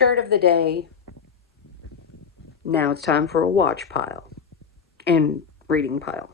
Shirt of the day. Now it's time for a watch pile and reading pile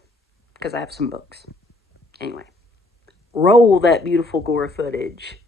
because I have some books. Anyway, roll that beautiful gore footage.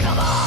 Come on!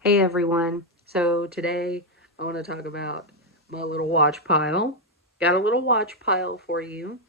Hey everyone, so today I want to talk about my little watch pile. Got a little watch pile for you,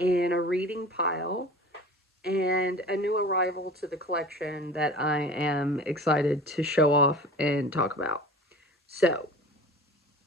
and a reading pile, and a new arrival to the collection that I am excited to show off and talk about. So,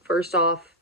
first off,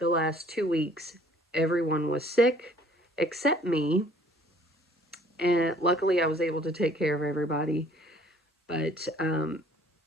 the last 2 weeks, everyone was sick except me, and luckily I was able to take care of everybody. But,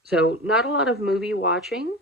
so not a lot of movie watching,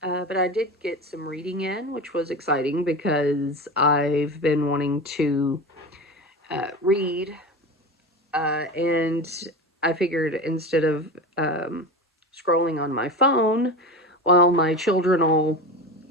but I did get some reading in, which was exciting because I've been wanting to read, and I figured instead of scrolling on my phone while my children all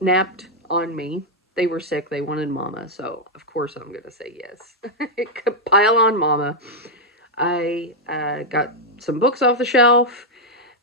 napped on me, they were sick, they wanted mama, so of course I'm gonna say yes. Pile on mama. I got some books off the shelf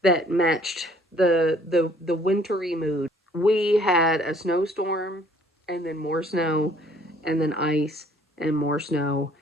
that matched the wintry mood. We had a snowstorm, and then more snow, and then ice, and more snow,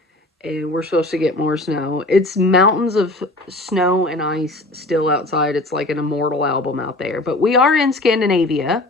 and we're supposed to get more snow. It's mountains of snow and ice still outside. It's like an Immortal album out there, but we are in Scandinavia,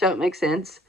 so it makes sense.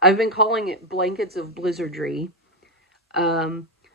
I've been calling it blankets of blizzardry.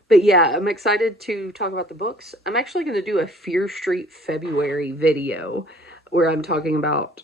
But yeah, I'm excited to talk about the books. I'm actually going to do a Fear Street February video where I'm talking about,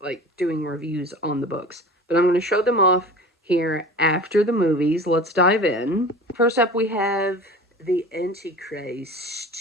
like, doing reviews on the books. But I'm going to show them off here after the movies. Let's dive in. First up, we have the Antichrist,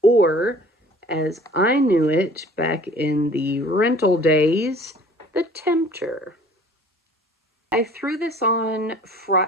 or, as I knew it back in the rental days, the Tempter. I threw this on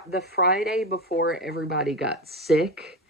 the Friday before everybody got sick.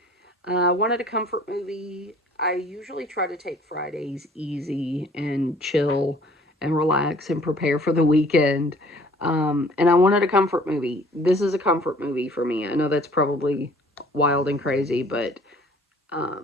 I wanted a comfort movie. I usually try to take Fridays easy and chill and relax and prepare for the weekend. And I wanted a comfort movie. This is a comfort movie for me. I know that's probably wild and crazy, but I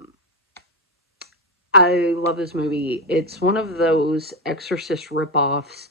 love this movie. It's one of those Exorcist ripoffs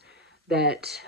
that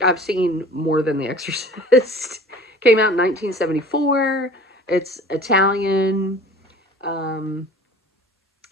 I've seen more than The Exorcist. Came out in 1974. It's Italian.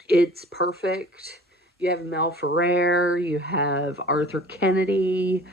It's perfect. You have Mel Ferrer. You have Arthur Kennedy.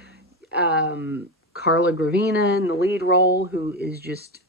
Carla Gravina in the lead role, who is just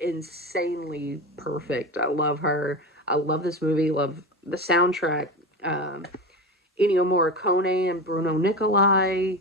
insanely perfect. I love her. I love this movie. Love the soundtrack. Ennio Morricone and Bruno Nicolai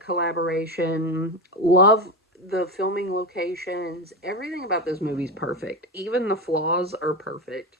collaboration. Love the filming locations. Everything about this movie is perfect. Even the flaws are perfect.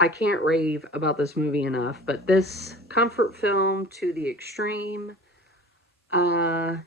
I can't rave about this movie enough, but this comfort film to the extreme. Yeah.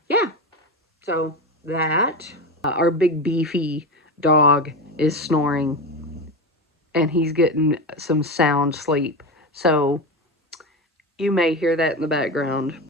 So that our big beefy dog is snoring, and he's getting some sound sleep. So you may hear that in the background.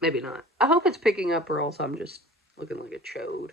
Maybe not. I hope it's picking up, or else I'm just looking like a chode.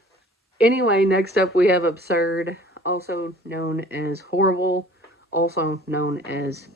Anyway, next up we have Absurd, also known as Horrible, also known as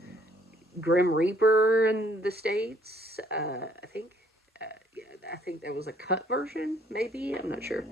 Grim Reaper in the States. I think that was a cut version, maybe? I'm not sure.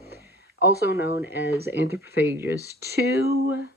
Also known as Anthropophagus 2,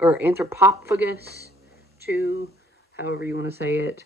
or Anthropophagus 2, however you want to say it.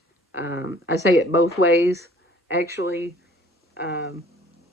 I say it both ways, actually.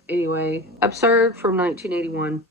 Anyway, Absurd from 1981.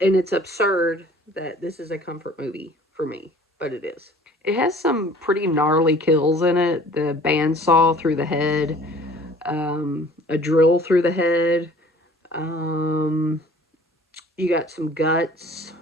And it's absurd that this is a comfort movie for me, but it is. It has some pretty gnarly kills in it. The bandsaw through the head, a drill through the head. You got some guts.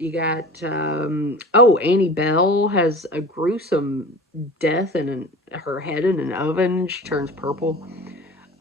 You got, oh, Annie Bell has a gruesome death in her head in an oven. She turns purple.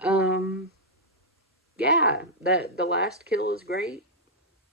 Um, yeah, the last kill is great.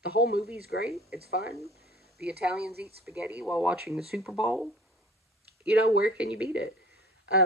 The whole movie's great. It's fun. The Italians eat spaghetti while watching the Super Bowl. You know, where can you beat it?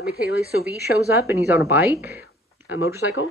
Michele Sophie shows up and he's on a bike, a motorcycle.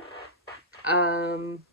Um,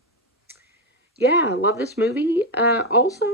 yeah, love this movie. Also,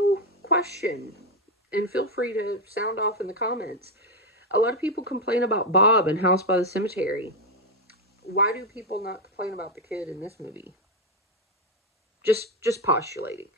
question, and feel free to sound off in the comments. A lot of people complain about Bob and House by the Cemetery. Why do people not complain about the kid in this movie? Just postulating.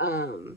Um,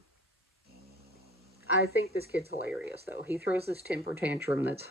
I think this kid's hilarious, though. He throws this temper tantrum that's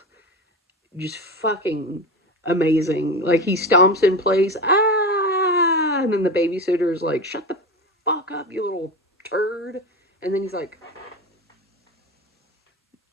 just fucking amazing. Like, he stomps in place, ah, and then the babysitter's like, shut the fuck up, you little turd. And then he's like,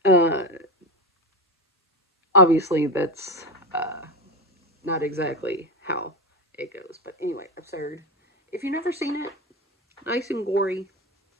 uh, obviously that's not exactly how it goes. But anyway, absurd. If you've never seen it, nice and gory.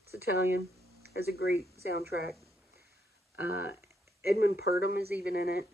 It's Italian. Has a great soundtrack. Uh, Edmund Purdom is even in it.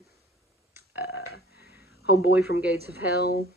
Homeboy from Gates of Hell.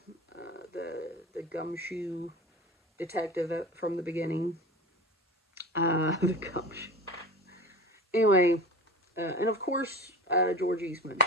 The gumshoe detective from the beginning. The gumshoe. Anyway, and of course, George Eastman,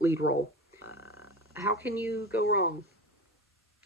lead role. How can you go wrong?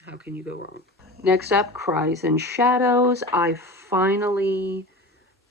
How can you go wrong? Next up, Cries and Shadows. I finally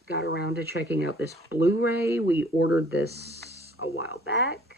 got around to checking out this Blu-ray. We ordered this a while back,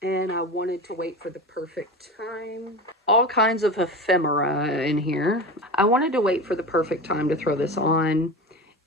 and I wanted to wait for the perfect time. All kinds of ephemera in here. I wanted to wait for the perfect time to throw this on,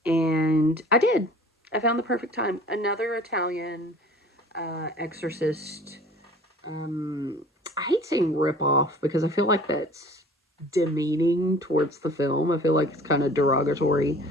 and I did. I found the perfect time. Another Italian Exorcist. I hate saying ripoff because I feel like that's demeaning towards the film. I feel like it's kind of derogatory.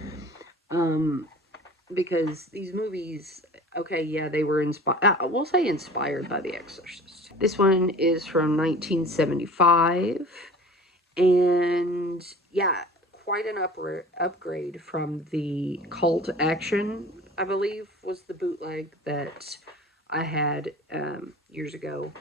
Because these movies, okay, yeah, they were inspired, we'll say inspired by The Exorcist. This one is from 1975, and yeah, quite an upgrade from the Cult Action, I believe, was the bootleg that I had years ago.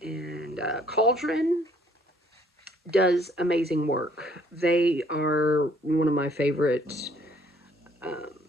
And Cauldron does amazing work. They are one of my favorite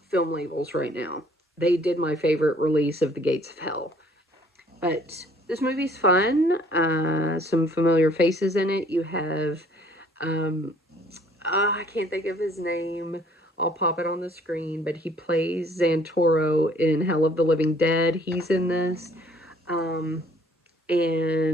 film labels right now. They did my favorite release of The Gates of Hell. But this movie's fun. Some familiar faces in it. You have, I can't think of his name. I'll pop it on the screen. But he plays Xantoro in Hell of the Living Dead. He's in this. And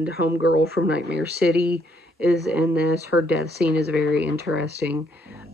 Homegirl from Nightmare City is in this. Her death scene is very interesting.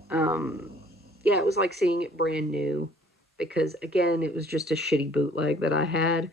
Yeah, it was like seeing it brand new because, again, it was just a shitty bootleg that I had.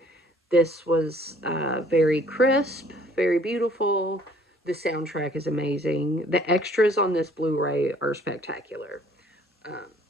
This was very crisp, very beautiful. The soundtrack is amazing. The extras on this Blu-ray are spectacular.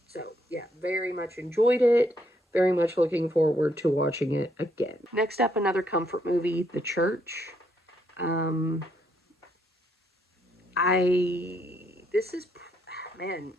So, yeah, very much enjoyed it. Very much looking forward to watching it again. Next up, another comfort movie, The Church. This is, man,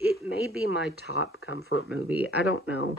it may be my top comfort movie. I don't know.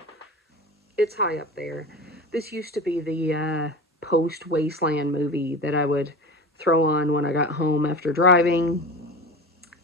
It's high up there. This used to be the post-Wasteland movie that I would throw on when I got home after driving.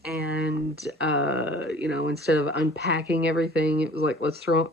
And, you know, instead of unpacking everything, it was like,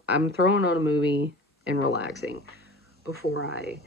I'm throwing on a movie and relaxing before I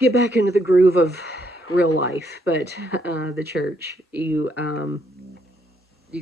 get back into the groove of real life. But The Church, you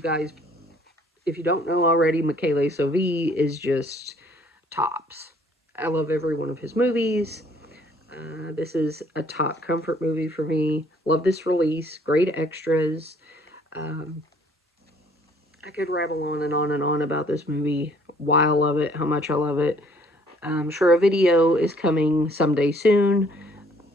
guys, if you don't know already, Michele Sophie is just tops. I love every one of his movies. This is a top comfort movie for me. Love this release. Great extras. I could rabble on and on and on about this movie. Why I love it, how much I love it. I'm sure a video is coming someday soon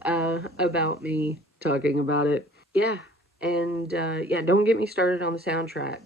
about me talking about it. Yeah, and yeah, don't get me started on the soundtrack.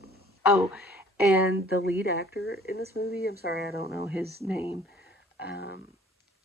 Oh, and the lead actor in this movie, I'm sorry, I don't know his name.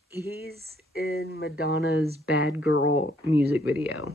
He's in Madonna's Bad Girl music video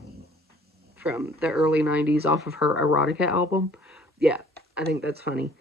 from the early 90s off of her Erotica album. Yeah, I think that's funny.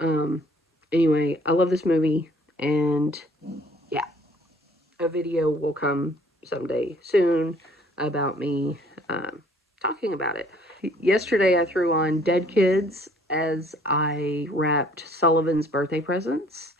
And Anyway, I love this movie, and yeah, a video will come someday soon about me talking about it. Yesterday, I threw on Dead Kids as I wrapped Sullivan's birthday presents,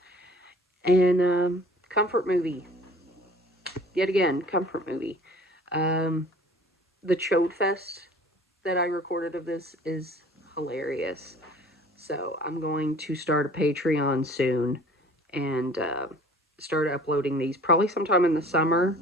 and comfort movie. Yet again, comfort movie. The Chode Fest that I recorded of this is hilarious. So I'm going to start a Patreon soon and start uploading these probably sometime in the summer.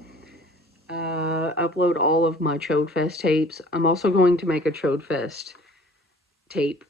Upload all of my Chode Fest tapes. I'm also going to make a Chode Fest tape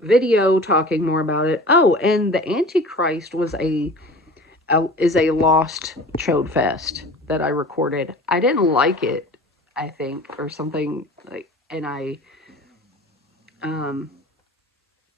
video talking more about it. Oh, and the Antichrist was is a lost Chode Fest that I recorded. I didn't like it, I think, or something like, and I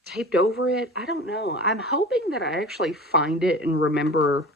taped over it. I don't know. I'm hoping that I actually find it and remember,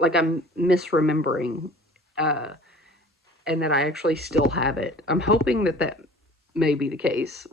like I'm misremembering, and that I actually still have it. I'm hoping that that may be the case.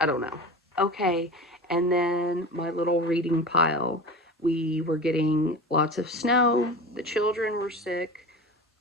I don't know. Okay, and then my little reading pile. We were getting lots of snow. The children were sick.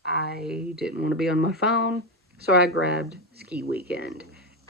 I didn't want to be on my phone, so I grabbed Ski Weekend.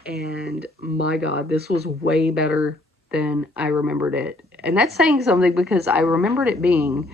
And my God, this was way better than I remembered it. And that's saying something because I remembered it being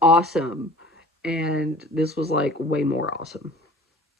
awesome. And this was like way more awesome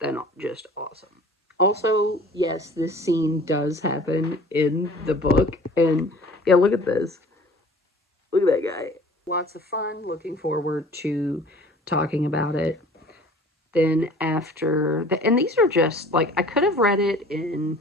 than just awesome. Also, yes, this scene does happen in the book. And yeah, look at this. Look at that guy. Lots of fun. Looking forward to talking about it. Then after the, and these are just like, I could have read it in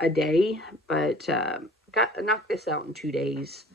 a day, but knocked this out in 2 days.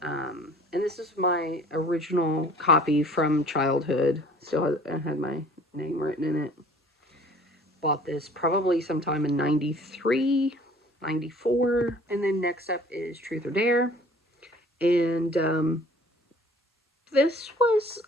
And this is my original copy from childhood. Still had my name written in it. Bought this probably sometime in 93, 94. And then next up is Truth or Dare. And this was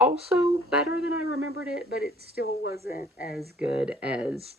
also better than I remembered it, but it still wasn't as good as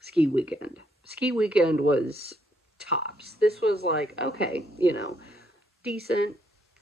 Ski Weekend. Ski Weekend was tops. This was like, okay, you know, decent.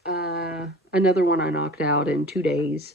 Another one I knocked out in 2 days.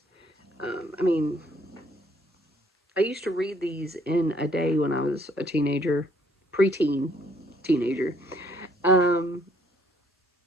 I mean, I used to read these in a day when I was a teenager, preteen, teenager.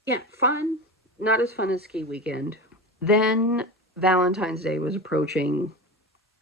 Yeah, fun. Not as fun as Ski Weekend. Then Valentine's Day was approaching.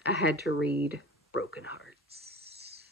I had to read Broken Hearts.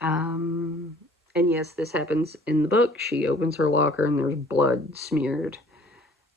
And yes, this happens in the book. She opens her locker and there's blood smeared.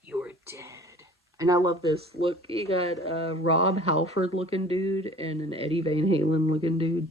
You're dead. And I love this. Look, you got a Rob Halford looking dude and an Eddie Van Halen looking dude.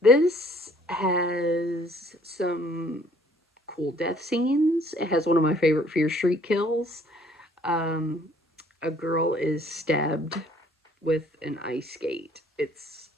This has some cool death scenes. It has one of my favorite Fear Street kills. A girl is stabbed with an ice skate. It's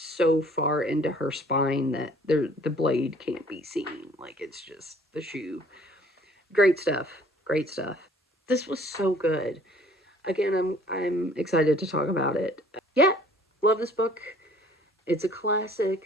so far into her spine that the blade can't be seen. Like, it's just the shoe. Great stuff. Great stuff. This was so good. Again, I'm excited to talk about it. Yeah, love this book. It's a classic.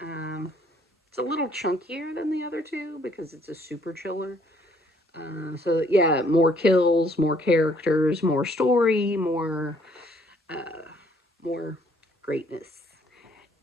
It's a little chunkier than the other two because it's a super chiller. So yeah, more kills, more characters, more story, more greatness.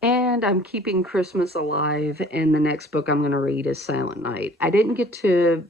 And I'm keeping Christmas alive, and the next book I'm going to read is Silent Night. I didn't get to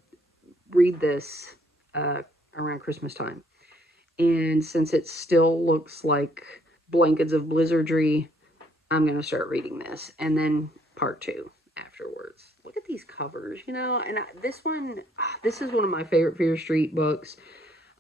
read this around Christmas time. And since it still looks like blankets of blizzardry, I'm going to start reading this. And then part 2 afterwards. Look at these covers, you know. And this is one of my favorite Fear Street books.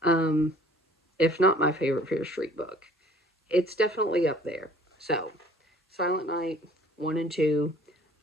If not my favorite Fear Street book. It's definitely up there. So, Silent Night 1 and 2.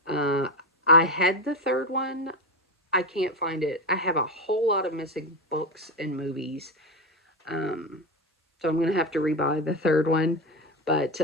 I had the third one. I can't find it. I have a whole lot of missing books and movies. So I'm going to have to rebuy the third one. But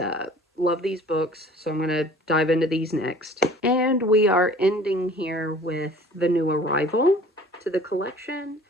love these books, so I'm going to dive into these next. And we are ending here with the new arrival to the collection.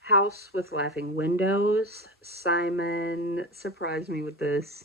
House with Laughing Windows. Simon surprised me with this.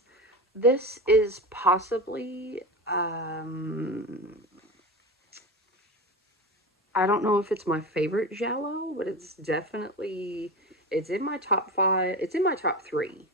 This is possibly, I I don't know if it's my favorite giallo, but it's definitely, it's in my top 5. It's in my top 3.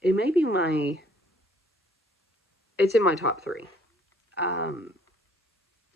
It may be my, it's in my top 3.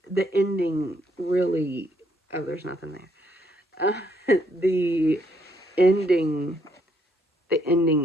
The ending really, oh, there's nothing there. The ending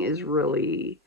is really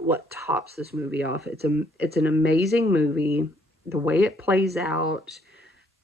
what tops this movie off. It's an amazing movie. The way it plays out,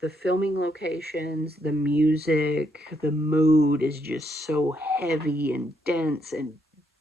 the filming locations, the music, the mood is just so heavy and dense and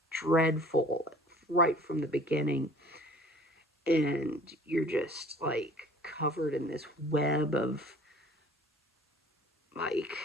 dreadful right from the beginning. And you're just like covered in this web of like,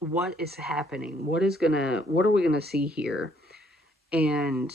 what is happening? What are we gonna see here? And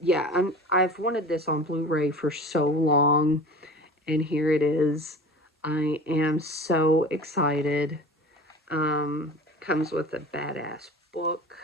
yeah, I've wanted this on Blu-ray for so long, and here it is. I am so excited. Comes with a badass book.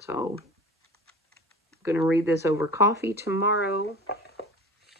So, I'm gonna read this over coffee tomorrow.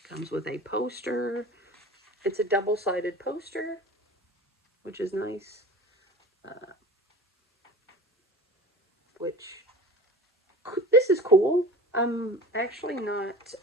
Comes with a poster. It's a double-sided poster, which is nice. This is cool. I'm actually not,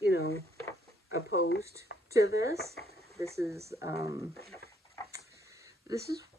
you know, opposed to this. This is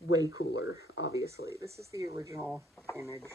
way cooler, obviously. This is the original image.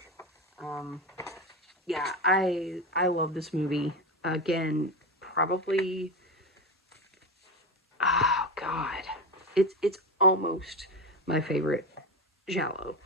Yeah, I love this movie. Again, probably, oh God, it's almost my favorite giallo.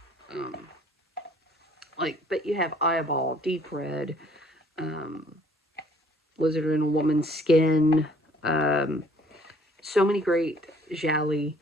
But you have Eyeball, Deep Red, Lizard in a Woman's Skin, so many great gialli.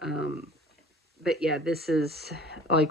But yeah, this is like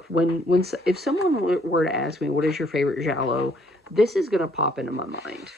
if someone were to ask me, what is your favorite giallo? This is going to pop into my mind.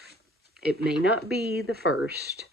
It may not be the first,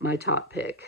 my top pick.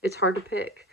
It's hard to pick,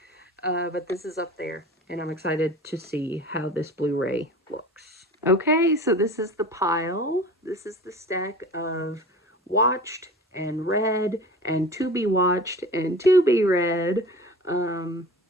but this is up there, and I'm excited to see how this Blu-ray looks. Okay, so this is the pile. This is the stack of watched and read and to be watched and to be read.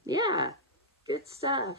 Yeah, good stuff.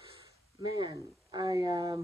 Man, I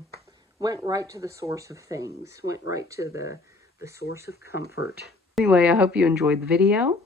went right to the source of things. Went right to the source of comfort. Anyway, I hope you enjoyed the video.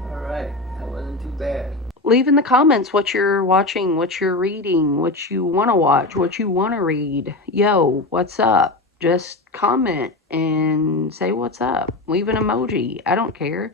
Alright, that wasn't too bad. Leave in the comments what you're watching, what you're reading, what you want to watch, what you want to read. Yo, what's up? Just comment and say what's up. Leave an emoji. I don't care.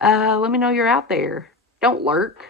Let me know you're out there. Don't lurk.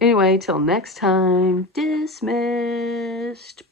Anyway, till next time, dismissed.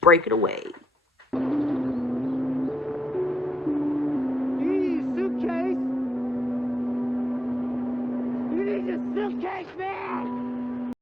Break it away. Suitcase, man!